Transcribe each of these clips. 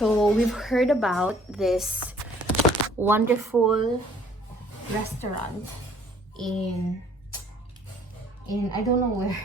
So we've heard about this wonderful restaurant in I don't know where,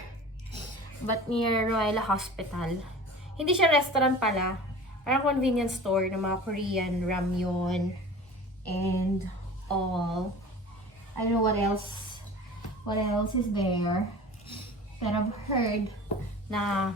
but near Royal Hospital. Hindi siya restaurant pala, parang convenience store ng mga Korean ramyun and all. I don't know what else is there, pero I've heard na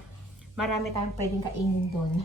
marami tayong pwedeng kainin doon.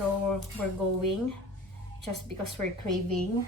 So we're going just because we're craving,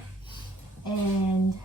and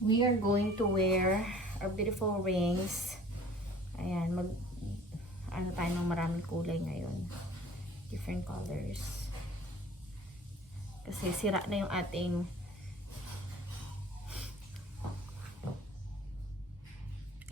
we are going to wear our beautiful rings. Ayan, ano tayo ng maraming kulay ngayon, different colors, kasi sira na yung ating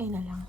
ay na lang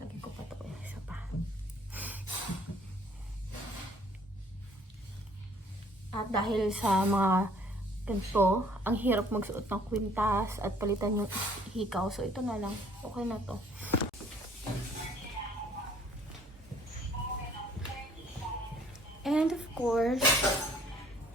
lagi ko pa to, isa pa. At dahil sa mga ganito, ang hirap magsuot ng kwintas at palitan yung hikaw. So, ito na lang. Okay na to. And of course,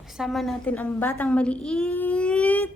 kasama natin ang batang maliit.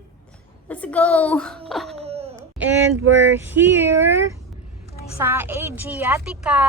Let's go! And we're here sa Asiatica.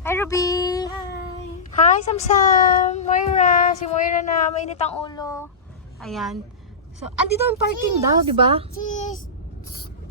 Hi, Ruby! Hi, Samsam! Moira! Si Moira na, mainit ang ulo. Ayan. So, andito ang parking daw, di ba?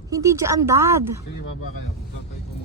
Hindi dyan, Dad. Sige, baba kayo. Tatay ko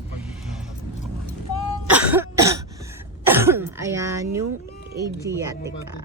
Ayan, yung Asiatica.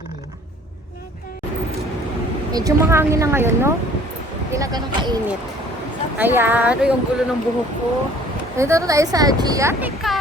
Medyo makangin na ngayon, no? Hindi na ganun kainit. Ayan, yung gulo ng buhok ko. Dito tayo sa Asiatica.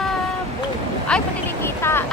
Ay, panilimita.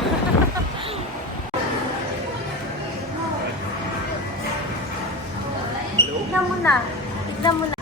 Tignan mo na. Tignan mo na.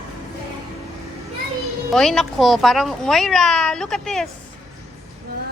Oy, nako. Parang, Moira, look at this.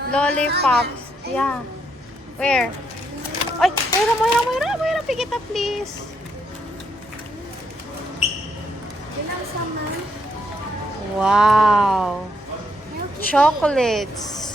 Lollipops. Yeah. Where? Ay, Moira, pick it up, please. Wow. Chocolates.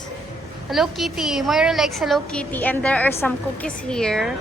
Hello Kitty. Moira likes Hello Kitty. And there are some cookies here.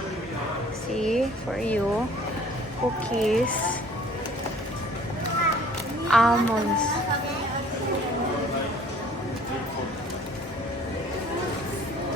See, for you. Cookies. Almonds.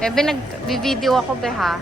Bebe, nag-video ako, be, ha?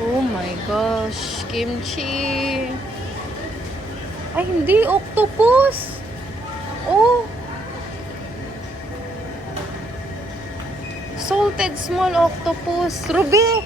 Oh my gosh, kimchi. Ay, hindi, octopus. Oh. Salted small octopus. Ruby.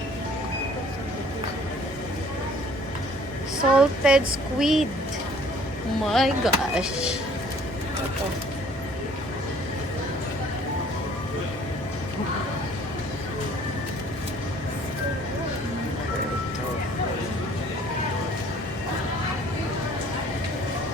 Salted squid. Oh my gosh. Ito.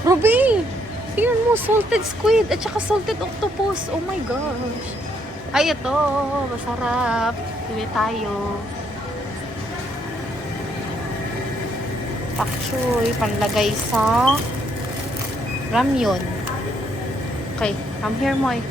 Ruby! Tingnan mo, salted squid at saka salted octopus. Oh my gosh. Ay, ito. Masarap. Pili tayo. Pak choy. Panlagay sa ramyun. Okay. Come here, Moy.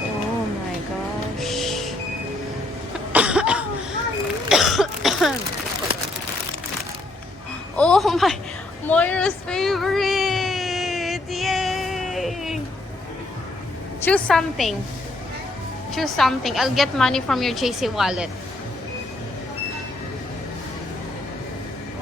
Oh my gosh. Oh my... Moira's favorite! Yay! Choose something. Choose something. I'll get money from your JC wallet.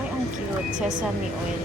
Ay, ang cute. Sesame oil.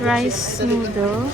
Rice noodle.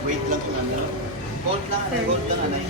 Wait lang kung ano. Hold lang, hold lang, anay.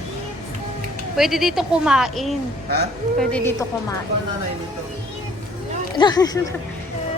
Pwede dito kumain. Ha? Pwede dito kumain. Ano, nanay, dito?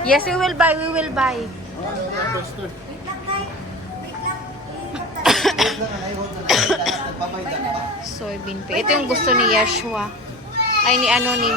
Yes, we will buy. We will buy. Pwesto. Soybean paste. Ito yung gusto ni Yeshua. Ay, ni ano ni...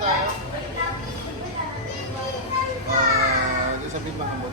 tayo. Sabihin mga mo.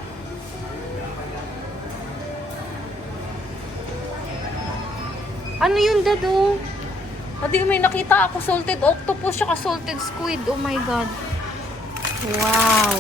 Ano yun, Dado? Hindi may nakita ako salted octopus siya salted squid. Oh my God. Wow.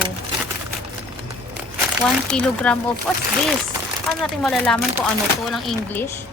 1 kilogram of what's this? Paano natin malalaman kung ano to? Walang English.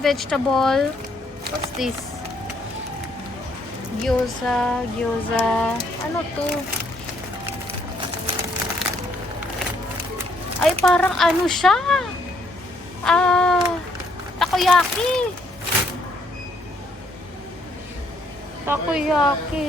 Vegetable. What's this? Gyoza. Gyoza. Ano to? Ay, parang ano siya? Takoyaki. Takoyaki.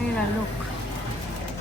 Ay, look.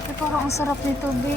Ay, parang ang sarap nito, be.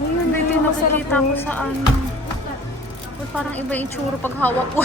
Ayun, hindi nakikita ko sa ano. Ay, parang iba yung tsura pag hawak ko.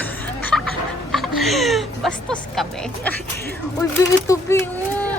Bastos ka, be. Uy, be, ito, be.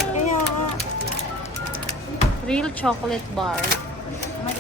Kaya real chocolate bar.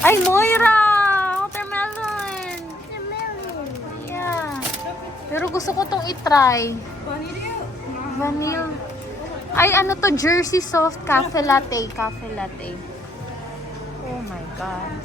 Ay, Moira! Watermelon! Watermelon! Yeah. Pero gusto ko tong itry. Vanilla. Ay, ano to? Jersey soft cafe latte. Cafe latte. Oh my God.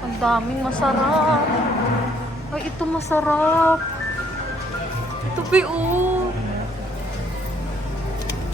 Ang daming masarap. Ay, ito masarap. Ito oh.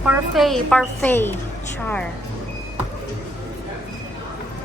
Parfait. Parfait. Char.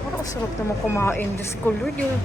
Parang sarap naman kumain. Diyos ko, Lord, yun.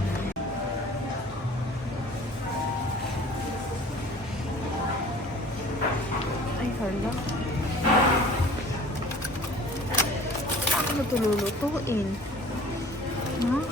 Ay, hala. Ano ito lulutuin? Huh?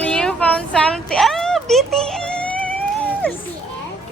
You found something. Ah, BTS!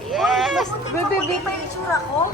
Yes! Bebe, bebe.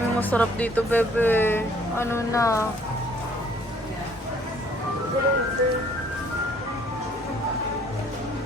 Ay, masarap dito, bebe. Ano na?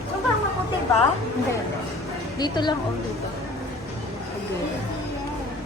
Sobrang maputi ba? Hindi. Dito lang, dito. Okay.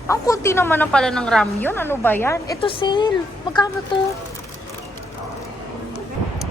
Ang kunti naman na pala ng ramyun. Ano ba yan? Ito sale. Magkano to?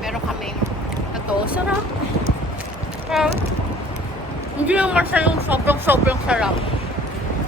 Meron kaming ito. Sarap. Hindi naman siya yung sobrang sarap.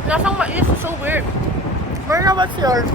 Lasang mais. So weird. Marina, what's yours?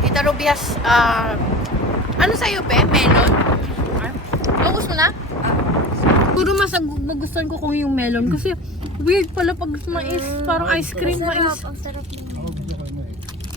Tita Rubias, ano sa'yo, be? Melon? Naubos mo na? Siguro mas magustuhan ko kung yung melon kasi weird pala pag mais, parang ice cream mais. Ang sarap din.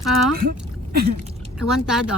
Ha? I want that,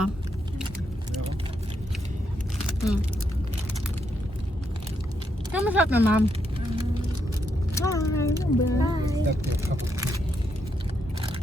Ano masarap na, ma'am?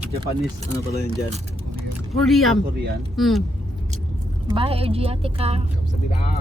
Japanese, ano pala yun dyan? Korean. Korean. Bye, Asiatica. Sa dila.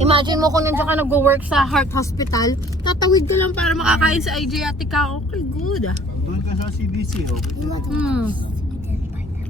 Imagine mo kung nandiyan ka nag-work sa Heart Hospital, tatawid ka lang para makakain sa Asiatica. Okay, good. Doon ka sa CDC, oh.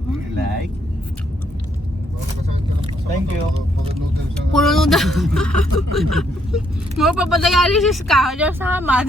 You like? Thank you. Puro noodle. Magpapadialysis ka, dyan sa hamad.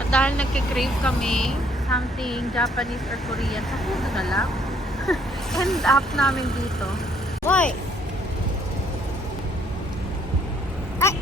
At dahil nagkikrave kami, something Japanese or Korean, sa food na lang. End up namin dito. Why? Ay!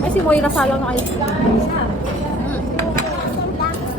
Ay, si Moira sayang na ice cream.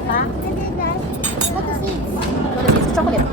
Ha? What is this? What is this? Chocolate.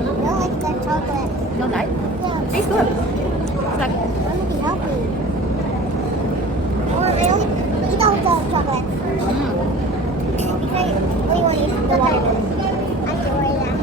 No, it's the chocolate. You don't like? Yeah. Tastes good. It's like, Why would you help me? Or really? Eat all the chocolate. If I only want to eat the white one. I can wear that.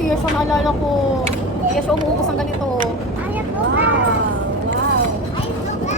kasi years na naalala ko, yes, umuubos ang ganito. I have no bag. Wow. I have no bag.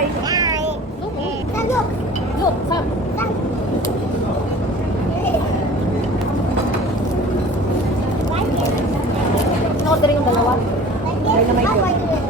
Hi. Hi. Look. Sam, look. Look, Sam. Sam. Right here. In-order yung dalawa. Like Ay, na may this. food. Right here.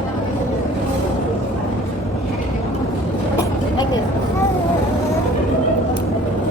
Like this.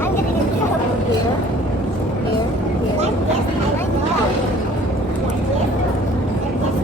I'm gonna get you. Here. Here. Here. Like this. I like that. Like this.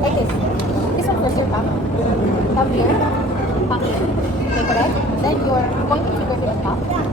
Like this. This one first, your thumb. Thumb here. Thumb here. Okay, correct? Then your pointing finger to the top. Top.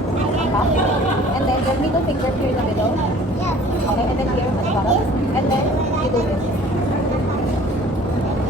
And then your middle finger here in the middle. Yes. Okay, and then here at the bottom. And then you do this.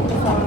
This one.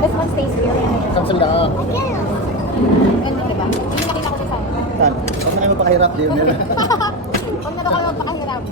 This one stays here. Cancel na. Again. And then, diba? Yung nakita ko siya sa akin. Tan, huwag na kayo mapakahirap din. Huwag na daw kayo magpakahirap.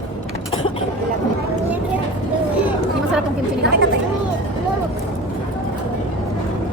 Hindi masarap yung kimchi nila.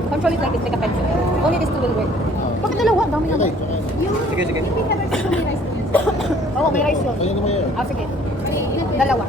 Control it like this, like a pencil. Only this two will work. Bakit dalawa? Ang dami na Okay, doon. okay. Sige, sige. Oo, may rice yun. Kaya naman yan. Ah, sige. Dalawa.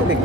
Tubig.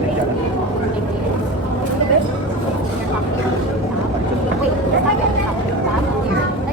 Wait, like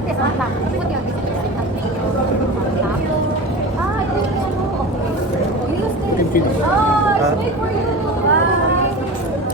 this, one tap. Put your tap. Ah, ito yung ano. Okay. Use this. Oh, it's made for you. Bye.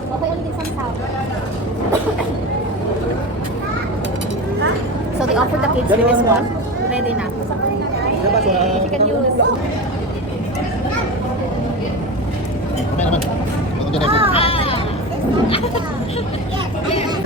Okay, only this one tap. So they offered the kids with this one. Ready na. You can use. Mamaya naman. Ito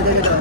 dyan ito.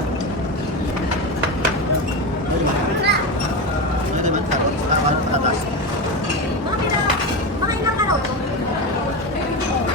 Ano naman, patatas.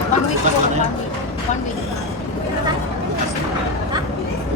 One week po. 1 week.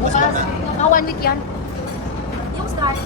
Bukas. 1 week yan. Yung start.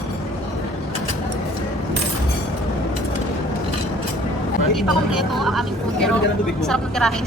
Hindi pa kompleto ang aming food, pero sarap ng tirahin.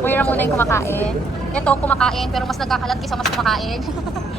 Mayroon muna yung kumakain. Ito, kumakain, pero mas nagkakalat kaysa mas kumakain.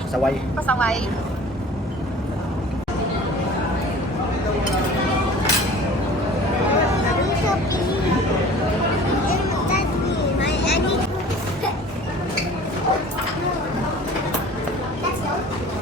Saway. Pasaway.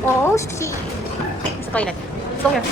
Oh, shit. Sa toilet. Go here.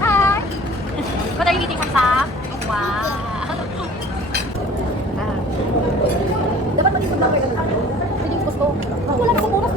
Hi! What are you eating, Sam? Wow! Dapat mag-isip na kayo. Hindi ko gusto. Wala na sa oras.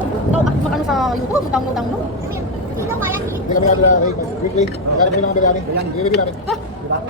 Mag-ano sa YouTube, download. Hindi kami natin na weekly. Magkano kami ng biryani? I-review namin.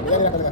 Biryani lang talaga.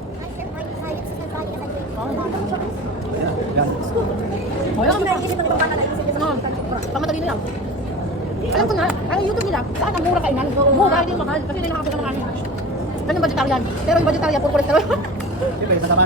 Wala kami naisip na ibang pamatalino lang. Alam ko na, ang YouTube nila, saan ang mura kainan? Mura, hindi mahal. Kasi hindi nakapagod ng kanin. Ano yung vegetarian? Pero yung vegetarian, puro cholesterol. Siyempre, masama.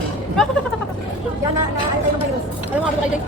Yan na, ayaw ng virus. Ayaw nga, kayo.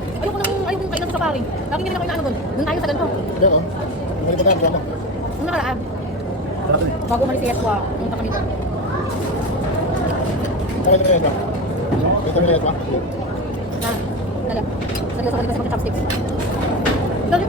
Ayaw kong kainan sa safari. Lagi hindi na kayo na ano doon. Doon tayo sa ganito. Diyan o. May pagkakas mo. Ang nakaraan. Sarap din. Bago umalis si Yeswa, pumunta kami doon. Kaya ito ito. Ito ito. Na, nala. Seryoso ka din kasi mag-chopsticks. Dali.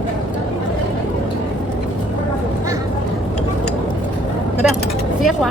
Sabi, si Yeswa.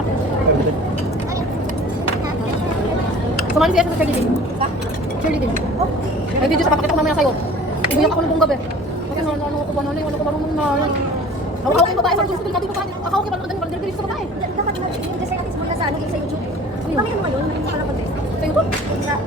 Sumali si Yeswa sa cheerleading. Cheerleading. May video sa papakita ko mamaya sa'yo. Ibuyak ako ng buong gabi. Kasi ano ko ba marunong na. Hawak yung babae sa gusto ko dito pa. Hawak yung parang ganun sa babae. Dapat mag-dress natin muna sa ano sa YouTube. Bakit mo ngayon? Hindi ka lang mag-dress. Sa YouTube?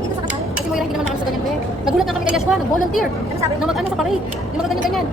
Dito sa kasal. Kasi Moira hindi naman nakano sa ganyan, be. Nagulat na kami kay Yashua, nag-volunteer. Ano sabi? Na mag-ano sa parade. Hindi mag-ganyan-ganyan.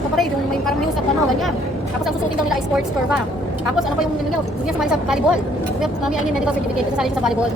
Sa parade, yung may parang news at ano, ganyan. Tapos ang susutin daw nila ay sports curva. Tapos ano pa yung ninyo? Gusto niya sumali sa volleyball. Mami, ay medical certificate, kasali siya sa volleyball.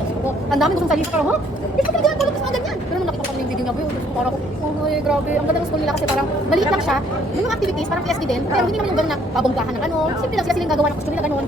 Ang dami gustong sali sa parang, ha? Ito ka ganyan, volleyball sa ganyan. Pero nung nakita ko kami yung video niya, boy, parang, oh, grabe. Ang ganda ng school nila kasi parang maliit lang siya. May mga activities, parang PSD din. Pero hindi naman yung ganun na babonggahan ng ano. Simple lang sila silang gagawa ng gusto nila, ganun.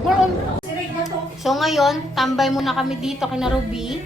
More on. So ngayon, tambay muna kami dito kina Ruby.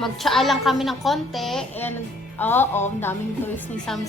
Magtsaa lang kami ng konti. And, oo, ang daming toys ni Sam.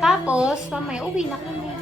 Tapos, mamaya, uwi na kami.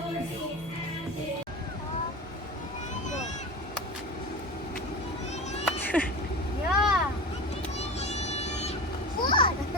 Yeah.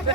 One,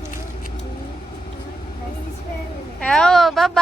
two, three, 4, 5, 6, 7. Oh, bye-bye!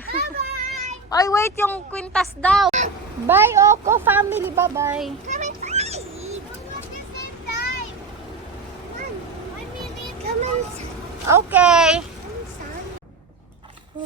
Bye-bye! Ay, wait, yung kwintas daw. Bye, Oko family. Bye-bye. Come inside! We'll at the same time! Come on, 1 minute. Come inside. Okay. Come inside.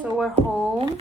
So, we're home.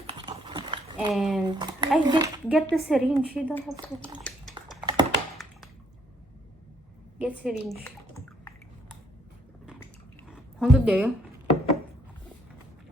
And, I get the syringe. You don't have syringe. Get syringe. Hungry day.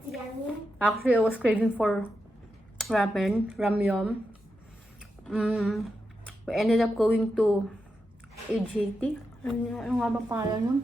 Yummy. Actually, I was craving for ramyun. We ended up going to AJT. Ano nga ba pangalan nun?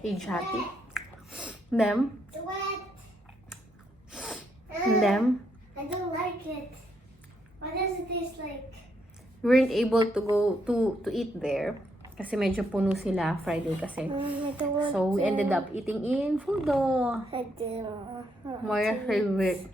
AJT. Them. Wet. Them. I don't like it. What does it taste like? We weren't able to go to eat there. Kasi medyo puno sila Friday kasi. I don't want So, we ended up eating in Fudo. I don't want My favorite.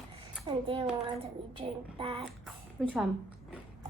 I didn't want to drink that. Which one?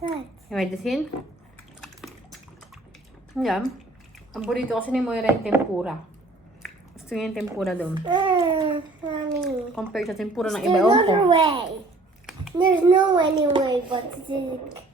What? Yung medicine? Yan. Ang burrito kasi ni Moira yung tempura. Gusto niya yung tempura doon. Mommy. Compared sa tempura ng There's iba. Ewan ko. another way. There's no any way but to take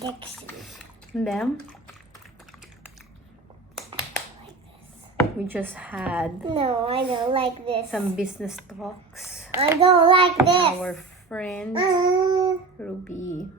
Dixie. And then, we just had No, I don't like this. some business talks. I don't like this. Our friend, Ruby.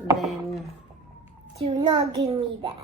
Then, Do not give me that.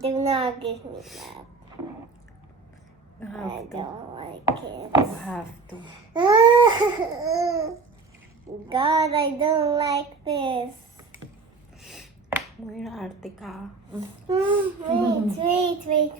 Do not give me that. you I have to. don't like it. You have to. God, I don't like this. Moira, arte ka. Wait. I need drink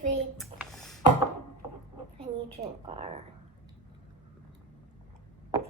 water.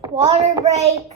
Water break.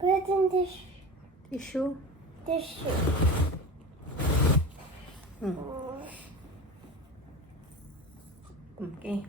Put it in this Tissue. tissue. Okay.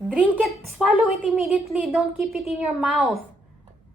Drink it. Swallow it immediately. Don't keep it in your mouth.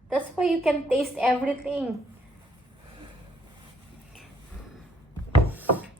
That's why you can taste everything.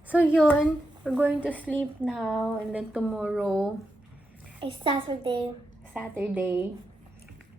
So yun, we're going to sleep now. And then tomorrow, It's Saturday. Saturday.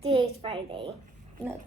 Today's Friday. No,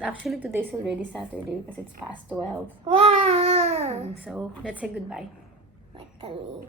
actually today's already Saturday because it's past 12. Wow. So let's say goodbye. My tummy.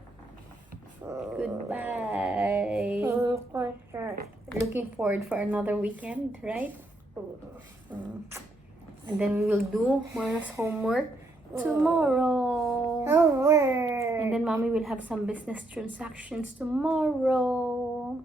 Goodbye. For sure. Looking forward for another weekend, right? And then we will do Moira's homework tomorrow. Homework. And then mommy will have some business transactions tomorrow.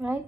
Right?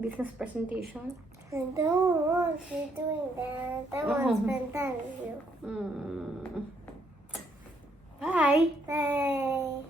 Business presentation. I don't want you doing that. I want to spend time with you. Bye. Bye.